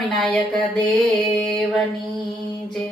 વિનાયક દેવની જય.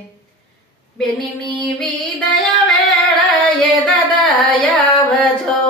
બેનની વિદાય વેળાએ દાદા આવજો,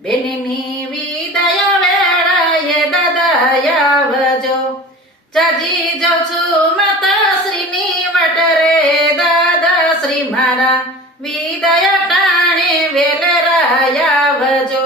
બેનની વિદાય વેળાએ દાદા આવજો. ચાજી જાઉં છું માતાશ્રીની વટરે દાદા શ્રી મારા વિદાય ટાણે વેલરા આવજો.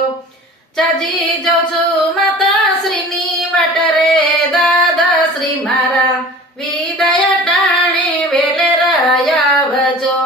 ચાજી જાઉં છું માતાશ્રીની વટરે દાદા શ્રી મારા વિદાય ટાણે વેલરા આવજો.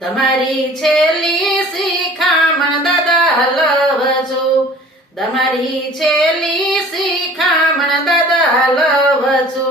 તમારી છેલ્લી શિખામણ દાદા લવજો, તમારી છેલ્લી શિખામણ દાદા લવજો.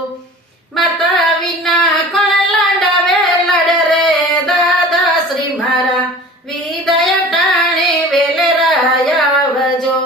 માતા વિના કોણ લાડાવે લડ રે દાદા શ્રી મારા વિદાય ટાણે વેલરા આવજો.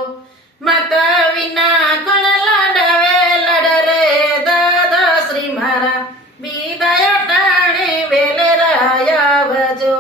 માતા વિના કોણ લાડાવે લડ રે દાદા શ્રી મારા વિદાય ટાણે વેલરા આવજો.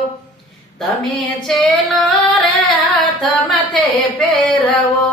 તમે છેલ્લો રે હાથ માથે પહેરવો,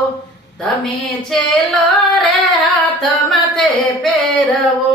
તમે છેલ્લો રે હાથ માથે પહેરવો.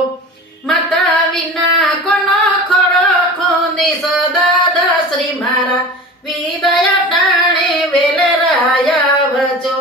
માતા વિના કોનો ખોડો ખૂંદીશ દાદા શ્રી મારા વિદાય ટાણે વેલરા આવજો.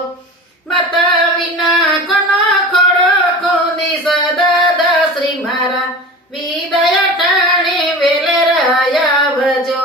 માતા વિના કોનો ખોડો ખૂંદીશ દાદા શ્રી મારા વિદાય ટાણે વેલરા આવજો.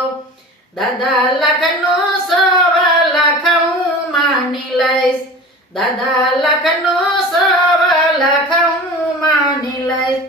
દાદા લાખનું સવા લાખ હું માની લઈશ, દાદા લાખનું સવા લાખ હું માની લઈશ.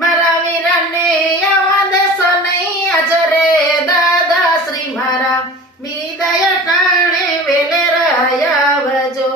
મારા વીરાને આવા દેશો નહીં અજરે દાદા શ્રી મારા વિદાય ટાણે વેલરા આવજો.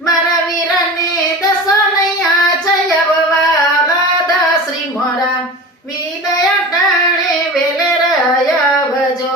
મારા વીરાને દેશો નહીં આચયવવા દાદા શ્રી મોરા વિદાય ટાણે વેલરા આવજો.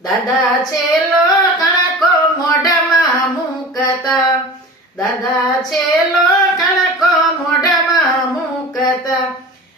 દાદા છેલ્લો કણકો મોઢામાં મૂકતા, દાદા છેલ્લો કણકો મોઢામાં મૂકતા.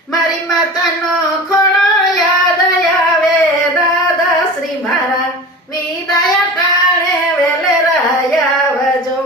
મારી માતાનો ખોળો યાદ આવે દાદા શ્રી મારા વિદાય ટાણે વેલરા આવજો.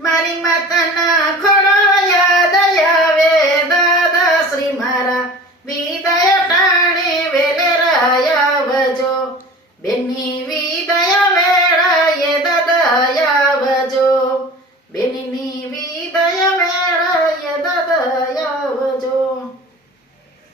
મારી માતાના ખોળો યાદ આવે દાદા શ્રી મારા વિદાય ટાણે વેલરા આવજો. બેનની